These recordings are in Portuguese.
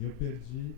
eu perdi,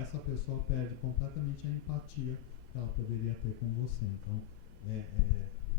essa pessoa perde completamente a empatia que ela poderia ter com você.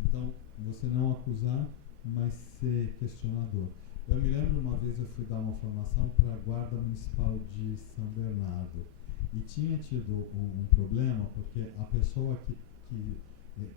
Então você não acusar, mas ser questionador. Eu me lembro uma vez eu fui dar uma formação para a Guarda Municipal de São Bernardo e tinha tido um problema porque a pessoa que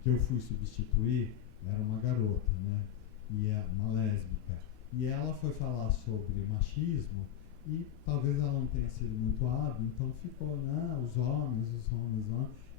eu fui substituir era uma garota, né? E é uma lésbica. E ela foi falar sobre machismo e talvez ela não tenha sido muito hábil, então ficou, né, os homens.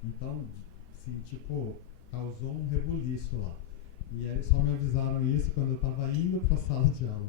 Então, assim, tipo, causou um rebuliço lá. E aí só me avisaram isso quando eu estava indo para a sala de aula.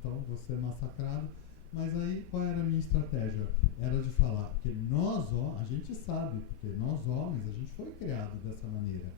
Então, vou ser massacrado. Mas aí, qual era a minha estratégia? Era de falar que nós, a gente sabe, porque nós homens, a gente foi criado dessa maneira.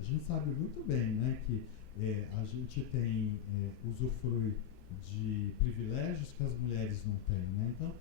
A gente sabe muito bem, né, que a gente tem usufrui de privilégios que as mulheres não têm, né? Então,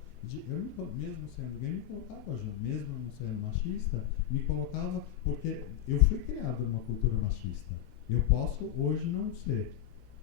mesmo sendo gay, me colocava junto, mesmo não sendo machista, me colocava porque eu fui criado numa cultura machista. Eu posso hoje não ser,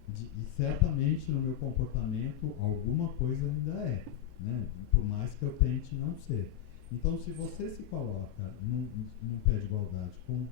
e certamente no meu comportamento alguma coisa ainda é, né? Por mais que eu tente não ser. Então, se você se coloca num pé de igualdade com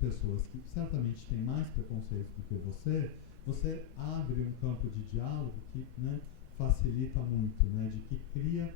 pessoas que certamente têm mais preconceito do que você abre um campo de diálogo que, né, facilita muito, né, de que cria,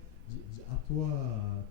a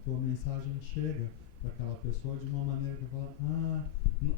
tua mensagem chega para aquela pessoa de uma maneira que fala,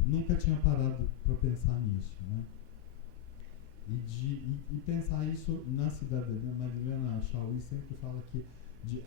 nunca tinha parado para pensar nisso, né? E pensar isso na cidadania. Marilena Chauí sempre fala que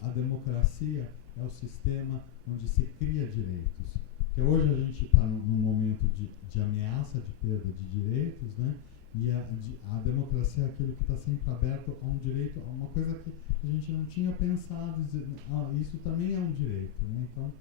a democracia é o sistema onde se cria direitos. Porque hoje a gente está num momento de ameaça de perda de direitos, né? E a democracia é aquilo que está sempre aberto a um direito, a uma coisa que a gente não tinha pensado, isso também é um direito, né? Então,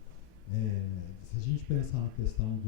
se a gente pensar na questão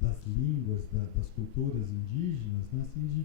das línguas, das culturas indígenas, né? Assim,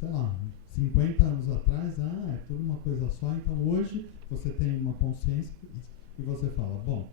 sei lá, 50 anos atrás, é tudo uma coisa só. Então hoje você tem uma consciência e você fala, bom,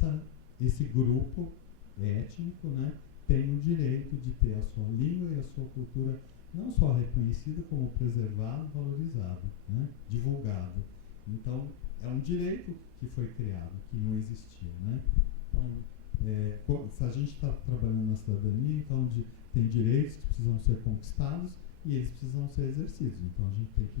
esse grupo étnico, né, tem o direito de ter a sua língua e a sua cultura não só reconhecida, como preservado, valorizado, né, divulgado. Então é um direito que foi criado, que não existia, né? Então, se a gente está trabalhando na cidadania, então tem direitos que precisam ser conquistados e eles precisam ser exercidos. Então a gente tem que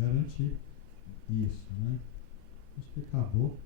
garantir isso, né? Acho que acabou.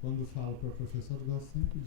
Quando falo para o professor, eu gosto sempre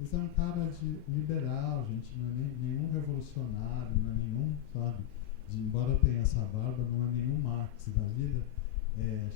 isso é um cara de liberal, gente, não é nenhum revolucionário, não é nenhum, sabe? Embora tenha essa barba, não é nenhum Marx da vida,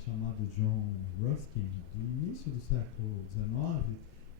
chamado John Ruskin, do início do século XIX,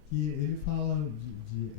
que ele fala de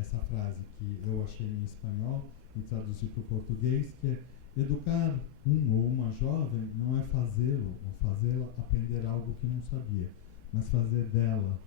essa frase que eu achei em espanhol e traduzi para o português, que é: educar ou uma jovem não é fazê-lo ou fazê-la aprender algo que não sabia, mas fazer dela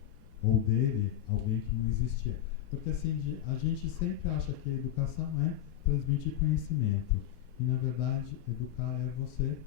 ou dele alguém que não existia. Porque assim, a gente sempre acha que a educação é transmitir conhecimento e na verdade educar é você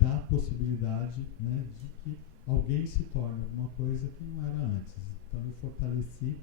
dar possibilidade, né, de que alguém se torne alguma coisa que não era antes. Então eu fortaleci,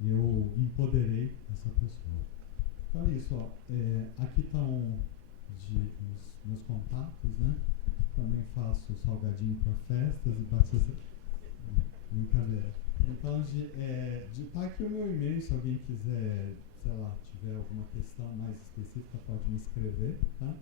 eu empoderei essa pessoa. Então é isso, aqui estão os meus contatos, né? Também faço salgadinho para festas e batismo. Brincadeira. Então, tá aqui o meu e-mail, se alguém quiser, sei lá, tiver alguma questão mais específica, pode me escrever, tá?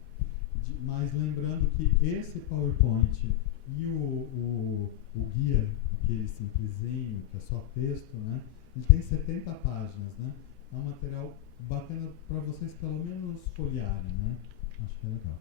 Mas lembrando que esse PowerPoint e o guia, aquele simplesinho, que é só texto, né? Ele tem 70 páginas, né? É um material bacana para vocês pelo menos folhearem, né? Acho que é legal.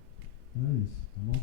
Então é isso, tá bom?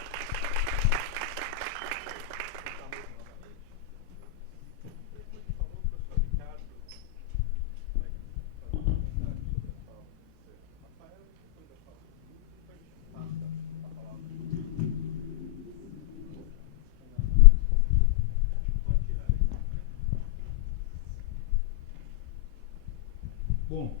Bom,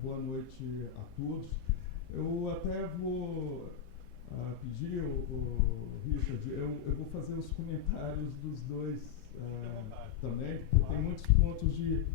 boa noite a todos. Eu até vou pedir, o Richard, eu vou fazer os comentários dos dois também, porque tem muitos pontos de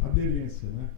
aderência, né?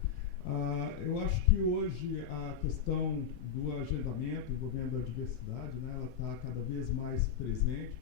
Eu acho que hoje a questão do agendamento envolvendo a diversidade, né, ela está cada vez mais presente.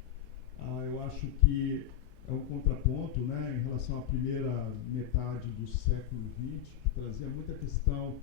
Eu acho que é um contraponto, né, em relação à primeira metade do século XX, que trazia muita questão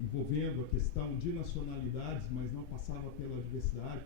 envolvendo a questão de nacionalidades, mas não passava pela diversidade.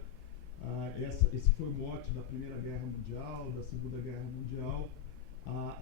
Esse foi o mote da Primeira Guerra Mundial, da Segunda Guerra Mundial.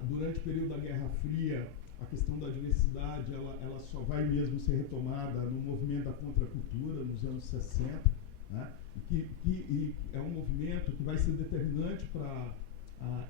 Durante o período da Guerra Fria, a questão da diversidade ela só vai mesmo ser retomada no movimento da contracultura, nos anos 60, né? E é um movimento que vai ser determinante para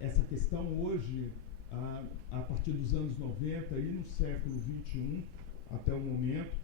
essa questão hoje, a partir dos anos 90 e no século XXI, até o momento,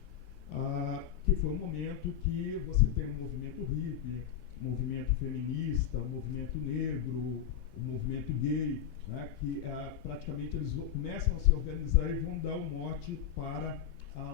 que foi um momento que você tem um movimento hippie, um movimento feminista, um movimento negro, um movimento gay, né, que praticamente eles começam a se organizar e vão dar um mote para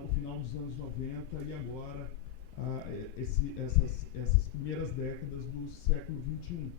o final dos anos 90 e agora essas primeiras décadas do século XXI.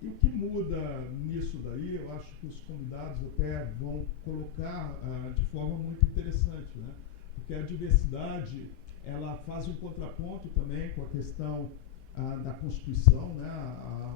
E o que muda nisso daí, eu acho que os convidados até vão colocar de forma muito interessante, né? Porque a diversidade, ela faz um contraponto também com a questão da Constituição, né?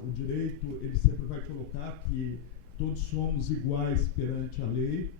O direito, ele sempre vai colocar que todos somos iguais perante a lei.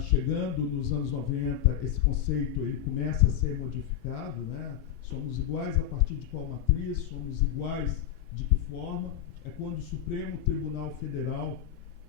Chegando nos anos 90, esse conceito ele começa a ser modificado, né? Somos iguais a partir de qual matriz, somos iguais de que forma. É quando o Supremo Tribunal Federal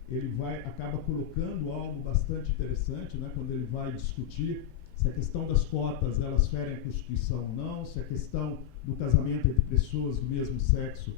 ele acaba colocando algo bastante interessante, né? Quando ele vai discutir se a questão das cotas elas ferem a Constituição ou não, se a questão do casamento entre pessoas do mesmo sexo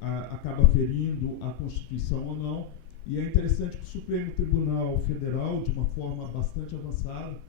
acaba ferindo a Constituição ou não. E é interessante que o Supremo Tribunal Federal, de uma forma bastante avançada,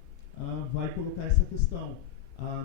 vai colocar essa questão.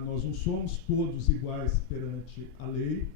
Nós não somos todos iguais perante a lei,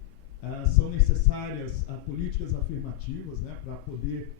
são necessárias políticas afirmativas, né, para poder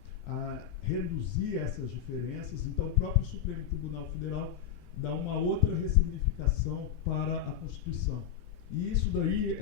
reduzir essas diferenças. Então, o próprio Supremo Tribunal Federal dá uma outra ressignificação para a Constituição. E isso daí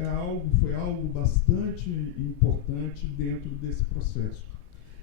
foi algo bastante importante dentro desse processo.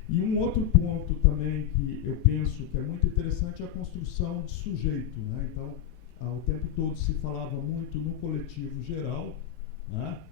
E um outro ponto também que eu penso que é muito interessante é a construção de sujeito, né? Então, o tempo todo se falava muito no coletivo geral, né?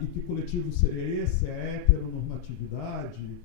E que coletivo seria esse? A heteronormatividade,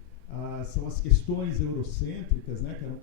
são as questões eurocêntricas, né? Que eram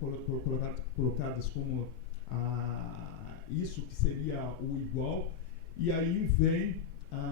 colocadas como isso que seria o igual. E aí vem,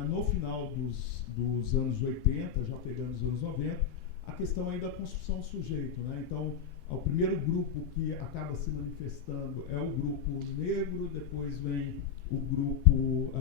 no final dos anos 80, já pegando os anos 90, a questão aí da construção do sujeito, né? Então, o primeiro grupo que acaba se manifestando é o grupo negro, depois vem o grupo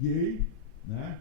gay, né?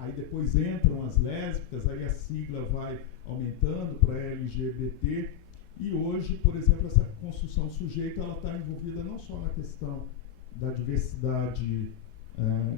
Aí depois entram as lésbicas, aí a sigla vai aumentando para LGBT, e hoje, por exemplo, essa construção do sujeito ela está envolvida não só na questão da diversidade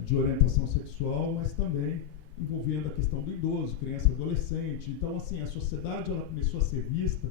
de orientação sexual, mas também envolvendo a questão do idoso, criança e adolescente. Então, assim, a sociedade ela começou a ser vista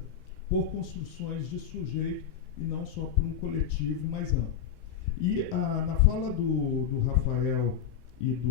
por construções de sujeito e não só por um coletivo mais amplo. E na fala do Rafael e do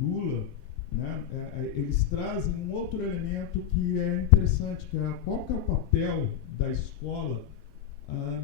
Lula, né, eles trazem um outro elemento que é interessante, que é qual que é o papel da escola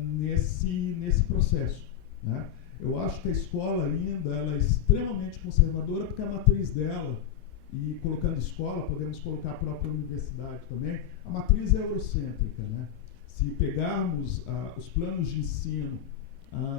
nesse processo, né? Eu acho que a escola ainda ela é extremamente conservadora porque a matriz dela, e colocando escola, podemos colocar a própria universidade também, a matriz é eurocêntrica, né? Se pegarmos os planos de ensino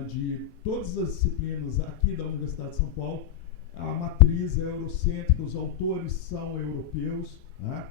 de todas as disciplinas aqui da Universidade de São Paulo, a matriz é eurocêntrica, os autores são europeus, né?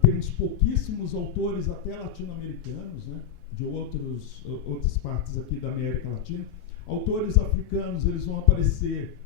Temos pouquíssimos autores até latino-americanos, né? De outras partes aqui da América Latina. Autores africanos, eles vão aparecer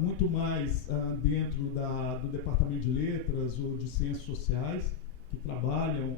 muito mais dentro do Departamento de Letras ou de Ciências Sociais, que trabalham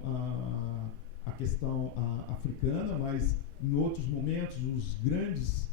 a questão africana, mas em outros momentos os grandes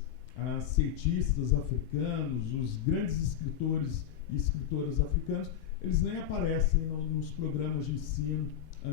cientistas africanos, os grandes escritores e escritoras africanos, eles nem aparecem nos programas de ensino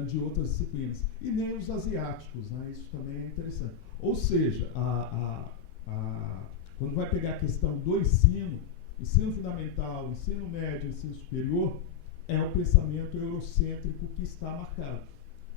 de outras disciplinas. E nem os asiáticos, né? Isso também é interessante. Ou seja, quando vai pegar a questão do ensino fundamental, ensino médio, ensino superior, é o pensamento eurocêntrico que está marcado.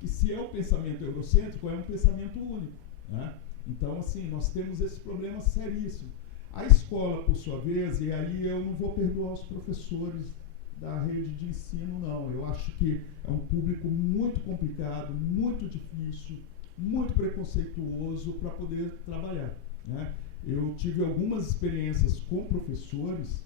E se é o pensamento eurocêntrico, é um pensamento único. né? Então, assim, nós temos esse problema seríssimo. A escola, por sua vez, e aí eu não vou perdoar os professores da rede de ensino, não. Eu acho que é um público muito complicado, muito difícil, muito preconceituoso para poder trabalhar, né? Eu tive algumas experiências com professores,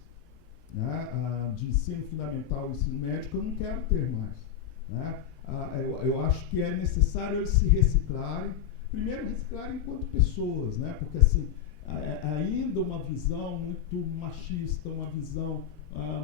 né, de ensino fundamental e ensino médio que eu não quero ter mais, né? Eu acho que é necessário eles se reciclarem, primeiro reciclarem enquanto pessoas, né? Porque assim, ainda uma visão muito machista, uma visão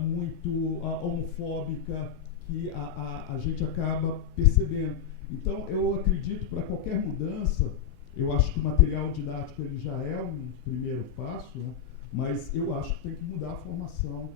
muito homofóbica que a gente acaba percebendo. Então, eu acredito que para qualquer mudança, eu acho que o material didático ele já é um primeiro passo, né? Mas eu acho que tem que mudar a formação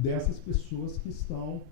dessas pessoas que estão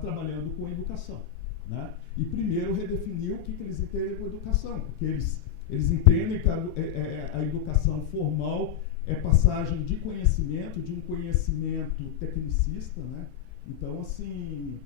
trabalhando com a educação, né? E primeiro redefinir o que eles entendem por educação, porque eles entendem que a educação formal é passagem de conhecimento, de um conhecimento tecnicista, né? Então, assim,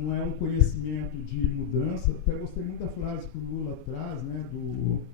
não é um conhecimento de mudança. Até gostei muito da frase que o Lula traz, né, do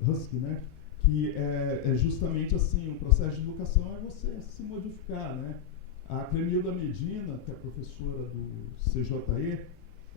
Husky, né, que é justamente assim, o processo de educação é você se modificar, né? A Clemilda Medina, que é professora do CJE,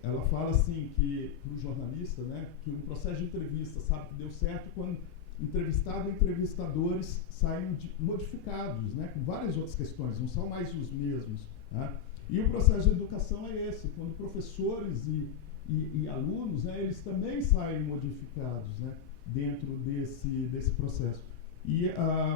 ela fala assim que para o jornalista, né, que um processo de entrevista sabe que deu certo quando entrevistado e entrevistadores saem modificados, né, com várias outras questões, não são mais os mesmos, né? E o processo de educação é esse, quando professores e alunos, né, eles também saem modificados, né, dentro desse processo. E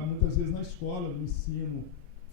muitas vezes na escola, no ensino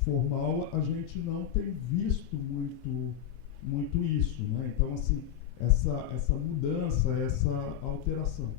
formal, a gente não tem visto muito isso, né? Então, assim, essa mudança, essa alteração.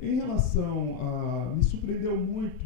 Em relação me surpreendeu muito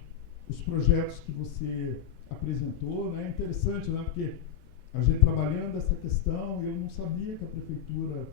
os projetos que você apresentou, né? É interessante, né? Porque a gente trabalhando essa questão, eu não sabia que a prefeitura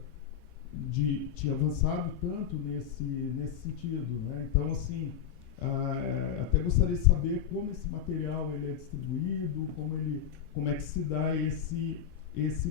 tinha avançado tanto nesse sentido, né? Então, assim, até gostaria de saber como esse material ele é distribuído, como é que se dá esse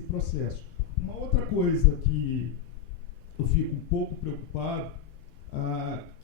processo. Uma outra coisa que eu fico um pouco preocupado,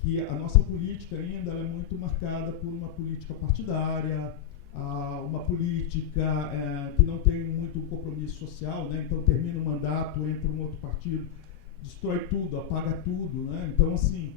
que a nossa política ainda é muito marcada por uma política partidária, uma política que não tem muito compromisso social, né? Então termina o mandato, entra um outro partido, destrói tudo, apaga tudo, né? Então, assim,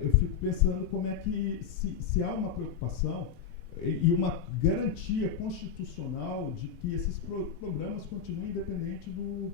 eu fico pensando como é que, se há uma preocupação e uma garantia constitucional de que esses programas continuem independente do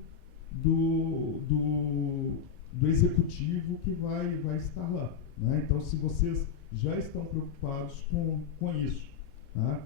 executivo que vai estar lá, né? Então, se vocês já estão preocupados com isso, né?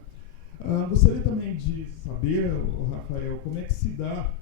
Gostaria também de saber, Rafael, como é que se dá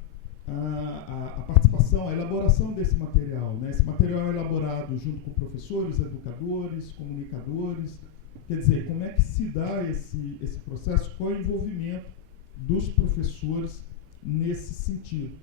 a participação, a elaboração desse material, né? Esse material é elaborado junto com professores, educadores, comunicadores. Quer dizer, como é que se dá esse processo? Qual é o envolvimento dos professores nesse sentido?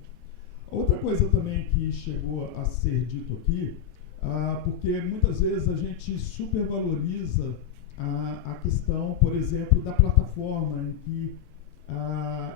Outra coisa também que chegou a ser dito aqui, porque muitas vezes a gente supervaloriza a questão, por exemplo, da plataforma em que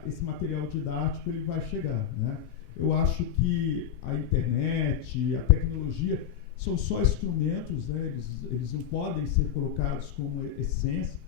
esse material didático ele vai chegar, né? Eu acho que a internet, a tecnologia são só instrumentos, né? Eles não podem ser colocados como essência.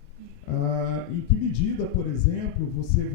Em que medida, por exemplo, você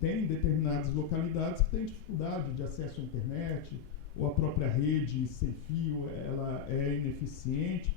tem determinadas localidades que têm dificuldade de acesso à internet, ou a própria rede sem fio ela é ineficiente,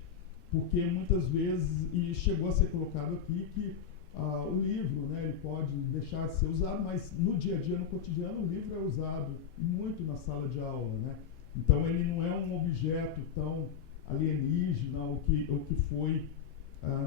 porque muitas vezes, e chegou a ser colocado aqui, que o livro, né, ele pode deixar de ser usado, mas no dia a dia, no cotidiano, o livro é usado muito na sala de aula, né? Então ele não é um objeto tão alienígena, o que foi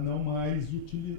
não mais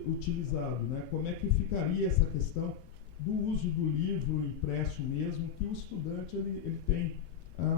utilizado, né? Como é que ficaria essa questão do uso do livro impresso mesmo, que o estudante ele tem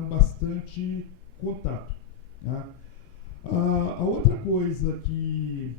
bastante contato, né? A outra coisa que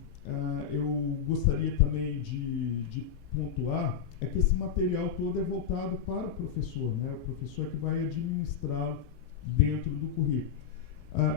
eu gostaria também de pontuar é que esse material todo é voltado para o professor, né? O professor que vai administrá-lo dentro do currículo.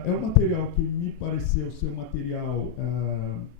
É um material que me pareceu ser um material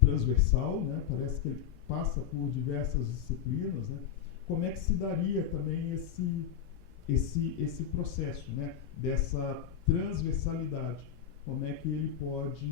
transversal, né? Parece que ele passa por diversas disciplinas, né? Como é que se daria também esse processo, né? Dessa transversalidade como é que ele pode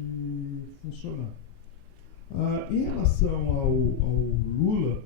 funcionar. Em relação ao Lula,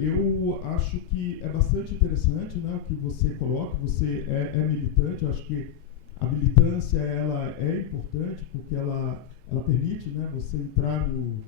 eu acho que é bastante interessante, né, o que você coloca. Você é militante. Eu acho que a militância ela é importante porque ela permite, né, você entrar no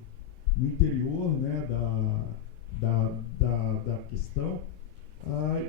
interior, né, da questão.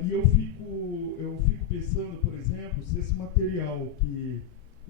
E eu fico pensando, por exemplo, se esse material que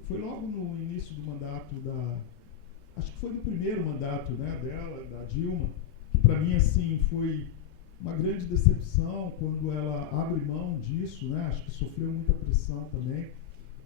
foi logo no início do mandato acho que foi no primeiro mandato, né, dela, da Dilma, que para mim assim foi uma grande decepção quando ela abre mão disso, né? Acho que sofreu muita pressão também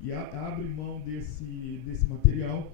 e abre mão desse material.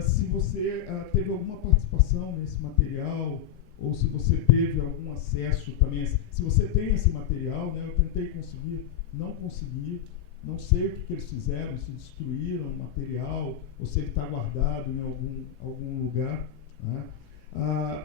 Se você teve alguma participação nesse material, ou se você teve algum acesso também, se você tem esse material, né? Eu tentei conseguir, não consegui, não sei o que eles fizeram, se destruíram o material, ou se ele está guardado em algum lugar, né?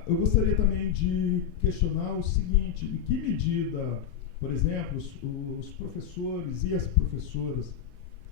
Eu gostaria também de questionar o seguinte: em que medida, por exemplo, os professores e as professoras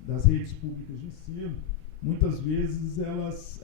das redes públicas de ensino, muitas vezes elas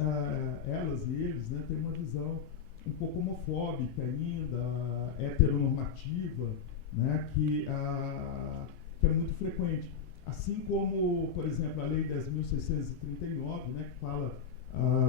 e eles, né, têm uma visão um pouco homofóbica ainda, heteronormativa, né, que é muito frequente. Assim como, por exemplo, a Lei 10.639, né, que fala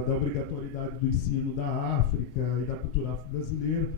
da obrigatoriedade do ensino da África e da cultura afro-brasileira,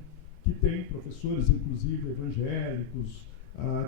que tem professores, inclusive evangélicos,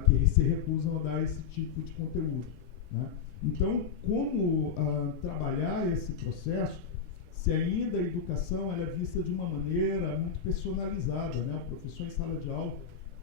que se recusam a dar esse tipo de conteúdo, né? Então, como trabalhar esse processo, se ainda a educação ela é vista de uma maneira muito personalizada, né? O professor em sala de aula,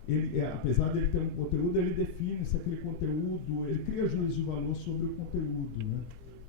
ele, apesar de ele ter um conteúdo, ele define se aquele conteúdo, ele cria juízo de valor sobre o conteúdo, né?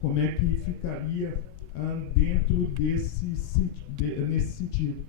Como é que ficaria dentro nesse sentido.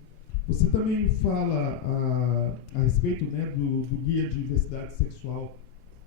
Você também fala a respeito, né, do Guia de Diversidade Sexual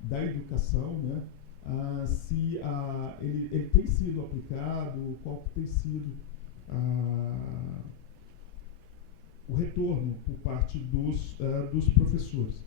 da Educação, né? Se ele tem sido aplicado, qual que tem sido o retorno por parte dos professores.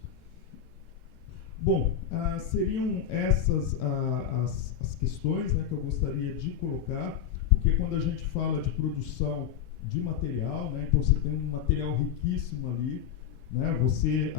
Bom, seriam essas as questões, né, que eu gostaria de colocar, porque quando a gente fala de produção de material, né, então você tem um material riquíssimo ali, né, você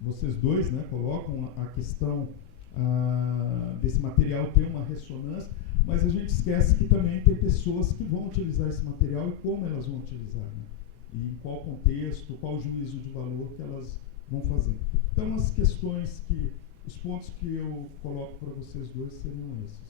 vocês dois, né, colocam a questão desse material ter uma ressonância, mas a gente esquece que também tem pessoas que vão utilizar esse material e como elas vão utilizar, né, e em qual contexto, qual juízo de valor que elas vão fazer. Então, os pontos que eu coloco para vocês dois seriam esses.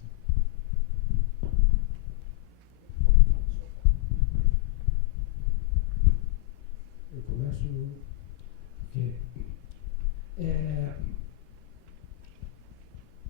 Eu começo porque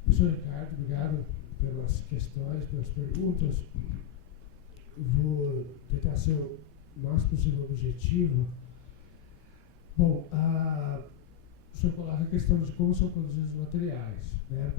professor Ricardo, obrigado pelas questões, pelas perguntas. Vou tentar ser o máximo possível objetivo. Bom, o senhor coloca a questão de como são produzidos os materiais, né?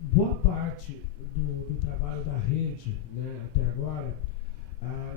Boa parte do trabalho da rede, né, até agora,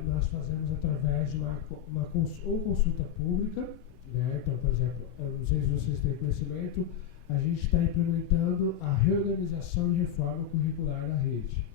nós fazemos através de uma consulta pública, né? Então, por exemplo, eu não sei se vocês têm conhecimento, a gente está implementando a reorganização e reforma curricular da rede.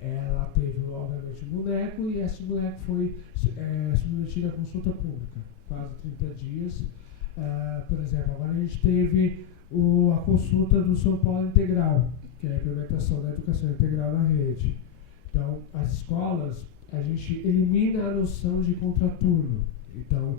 Ela teve, obviamente, um boneco, e esse boneco foi submetido à consulta pública, quase 30 dias. Por exemplo, agora a gente teve a consulta do São Paulo Integral, que é a implementação da educação integral na rede. Então, as escolas, a gente elimina a noção de contraturno. Então,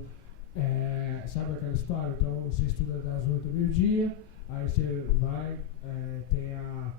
sabe aquela história? Então, você estuda das 8 ao meio-dia, aí você vai, tem a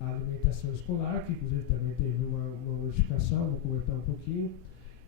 alimentação escolar, que inclusive também teve uma modificação, vou comentar um pouquinho.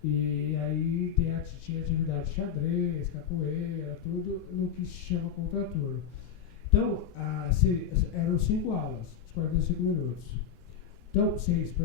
E aí tinha atividade de xadrez, capoeira, tudo no que se chama contraturno. Então, eram 5 aulas, de 45 minutos. Então, 6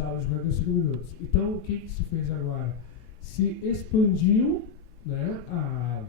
aulas de 45 minutos. Então, o que se fez agora? Se expandiu, né, na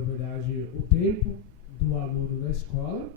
verdade, o tempo do aluno na escola.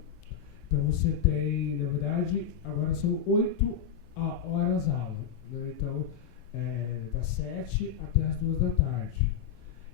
Então, você tem, na verdade, agora são 8 horas aula, né? Então, das 7 até as 2 da tarde.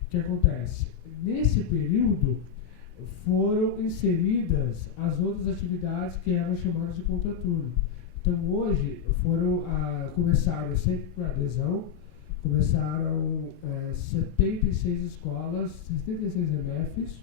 O que acontece? Nesse período, foram inseridas as outras atividades que eram chamadas de contraturno. Então, hoje, começaram sempre por adesão, começaram 76 escolas, 76 MFs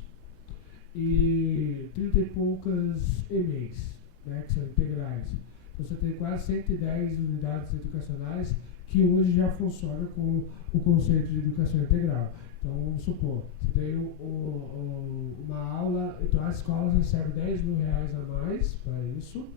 e 30 e poucas EMEIs, né, que são integrais. Então, você tem quase 110 unidades educacionais que hoje já funcionam com o conceito de educação integral. Então, vamos supor, você tem uma aula, então as escolas recebem R$10.000 a mais para isso,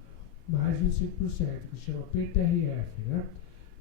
mais 25%, que se chama PTRF, né?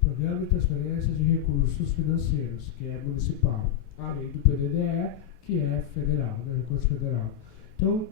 Programa de Transferência de Recursos Financeiros, que é municipal, além do PDDE, que é federal, né? Recurso federal. Então,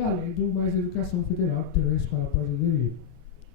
além do Mais Educação Federal, que também a escola pode aderir.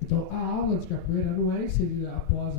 Então, a aula de capoeira não é inserida após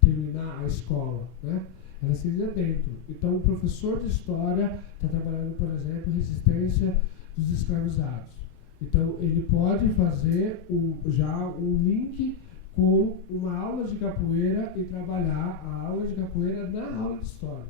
terminar a escola, né? Ela é inserida dentro. Então, o professor de história está trabalhando, por exemplo, resistência dos escravizados. Então, ele pode fazer já um link com uma aula de capoeira e trabalhar a aula de capoeira na aula de história.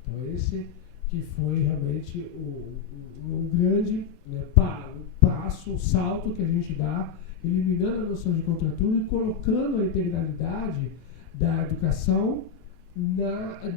Então, esse que foi realmente um grande, né, passo, um salto que a gente dá, eliminando a noção de contraturno e colocando a integralidade da educação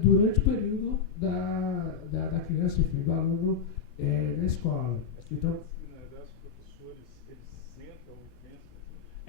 durante o período da criança, enfim, do aluno na escola. Então,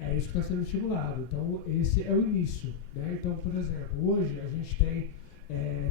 é isso que está sendo estimulado. Então, esse é o início, né? Então, por exemplo, hoje a gente tem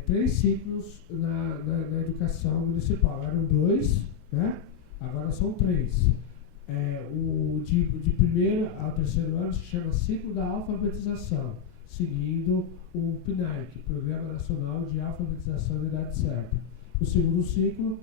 3 ciclos na educação municipal. Eram 2, né? Agora são 3. O de primeiro ao terceiro ano se chama ciclo da alfabetização, seguindo o PNAEC, Programa Nacional de Alfabetização da Idade Certa. O segundo ciclo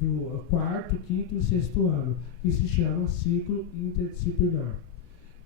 do 4º, 5º e 6º ano, que se chama ciclo interdisciplinar.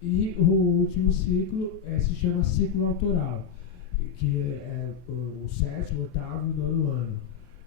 E o último ciclo se chama ciclo autoral, que é o 7º, 8º e 9º ano.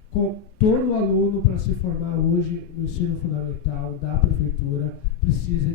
Com todo aluno, para se formar hoje no ensino fundamental da prefeitura, precisa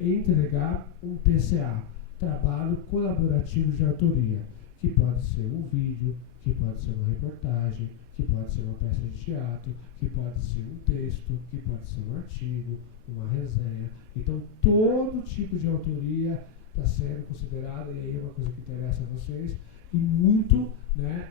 entregar um TCA, Trabalho Colaborativo de Autoria, que pode ser um vídeo, que pode ser uma reportagem, que pode ser uma peça de teatro, que pode ser um texto, que pode ser um artigo, uma resenha. Então, todo tipo de autoria está sendo considerada, e aí é uma coisa que interessa a vocês, e muito, né,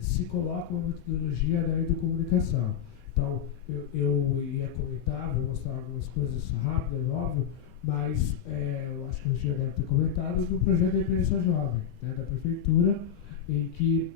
se coloca uma metodologia da educomunicação. Então, eu ia comentar, vou mostrar algumas coisas rápidas, óbvio, mas eu acho que o Jean deve ter comentado do projeto da imprensa jovem, né, da prefeitura, em que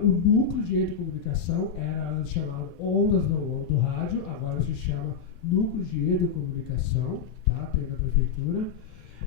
o núcleo de educomunicação era chamado Ondas do Rádio, agora se chama Núcleo de Educomunicação, tá? Tem na prefeitura,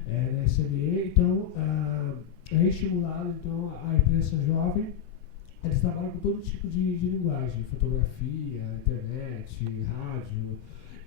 na SME. Então, é estimulado então, a imprensa jovem. Eles trabalham com todo tipo de linguagem, fotografia, internet, rádio,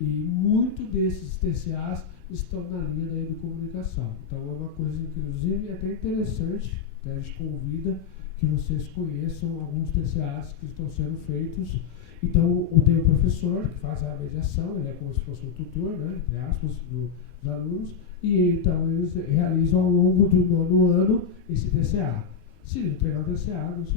e muito desses TCAs estão na linha da educomunicação. Então, é uma coisa, inclusive, até interessante, a gente convida que vocês conheçam alguns TCAs que estão sendo feitos. Então, tem o professor que faz a mediação, ele é como se fosse um tutor, né, entre aspas, dos alunos, e então eles realizam ao longo do 9º ano esse TCA. Se não entregar o TCA, não se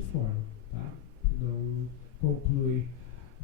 forma, tá? Não conclui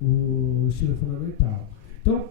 o ensino fundamental. Então,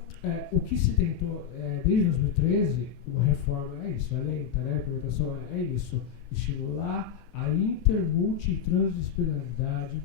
o que se tentou desde 2013, uma reforma, é isso, é lenta, né? A implementação é isso, estimular a intermultitransdisciplinaridade,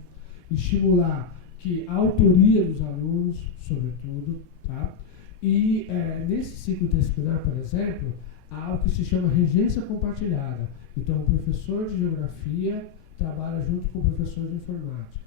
estimular que a autoria dos alunos, sobretudo, tá? E nesse ciclo interdisciplinar, por exemplo, há o que se chama regência compartilhada. Então, o professor de geografia trabalha junto com o professor de informática,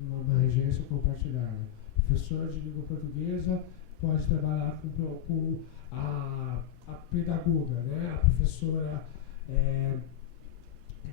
numa regência compartilhada. O professor de língua portuguesa pode trabalhar com a pedagoga, né? A professora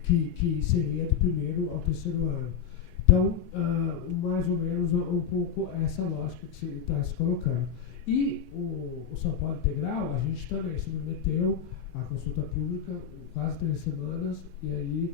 que seria do 1º ao 3º ano. Então, mais ou menos um pouco essa lógica que se está se colocando. E o São Paulo Integral, a gente também submeteu a consulta pública quase 3 semanas, e aí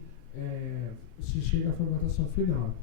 se chega à formatação final.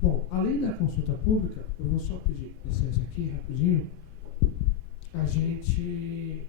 Bom, além da consulta pública, eu vou só pedir licença aqui rapidinho. A gente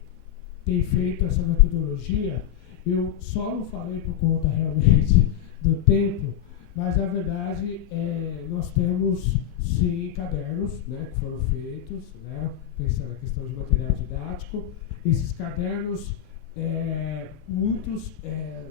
tem feito essa metodologia, eu só não falei por conta realmente do tempo, mas na verdade nós temos sim cadernos, né, que foram feitos, né, pensando na questão de material didático. Esses cadernos, muitos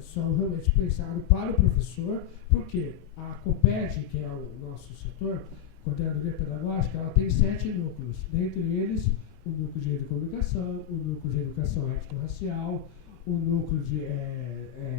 são realmente pensados para o professor, porque a COPED, que é o nosso setor, Coordenadoria Pedagógica, ela tem 7 núcleos, dentre eles o núcleo de comunicação, o núcleo de educação étnico-racial, o núcleo de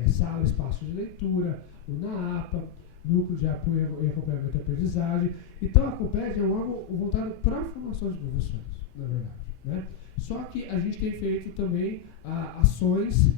sala, espaço de leitura, o NAAPA, núcleo de apoio e acompanhamento à aprendizagem. Então, a COPED é um órgão voltado para a formação de professores, na verdade, né? Só que a gente tem feito também ações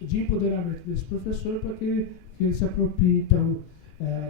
de empoderamento desse professor para que ele se aproprie, então,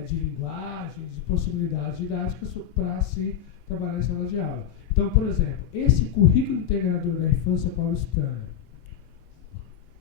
de linguagem, de possibilidades didáticas para se trabalhar em sala de aula. Então, por exemplo, esse currículo integrador da infância paulistana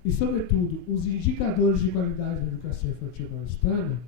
e, sobretudo, os indicadores de qualidade da educação infantil paulistana,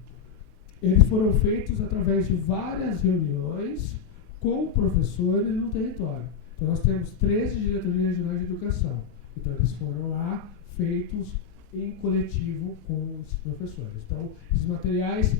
eles foram feitos através de várias reuniões com professores no território. Então, nós temos 13 diretorias regionais de educação. Então, eles foram lá feitos em coletivo com os professores. Então, esses materiais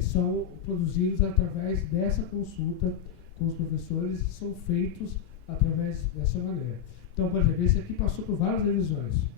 são produzidos através dessa consulta com os professores e são feitos através dessa maneira. Então, por exemplo, esse aqui passou por várias revisões.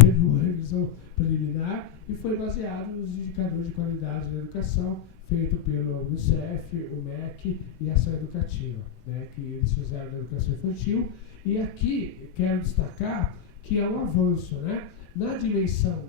Teve uma revisão preliminar e foi baseado nos indicadores de qualidade da educação feito pelo Unicef, o MEC e a Ação Educativa, né, que eles fizeram na educação infantil. E aqui quero destacar que é um avanço, né? Na dimensão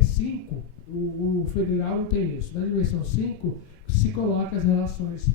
5, o federal não tem isso. Na dimensão 5, se coloca as relações